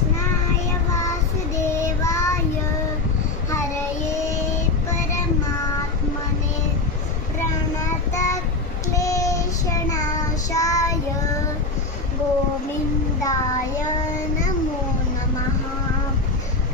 कृष्णाय वासुदेवाय हरये परमात्मने प्रणतक्लेशनाशाय गोविन्दाय नमो नमः।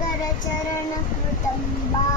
करचरणकृतं वा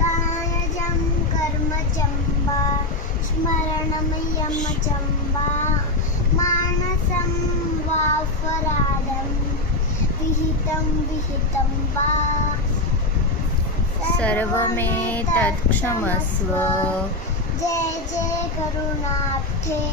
कायजं कर्मचं वा स्मरणमयं चं वा मानसं वापराधं विहितं वा सर्वमेतत्क्षमस्व। जय जय करुणाब्धे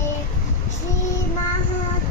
श्रीमहादेव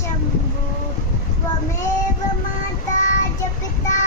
शम्भो। त्वमेव माता च पिता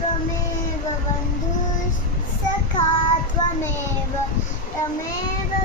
त्वमेव बन्धुसखा त्वमेव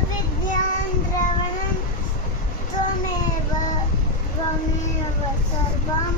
विद्यां द्रवणं त्वमेव सर्वं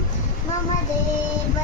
मम देव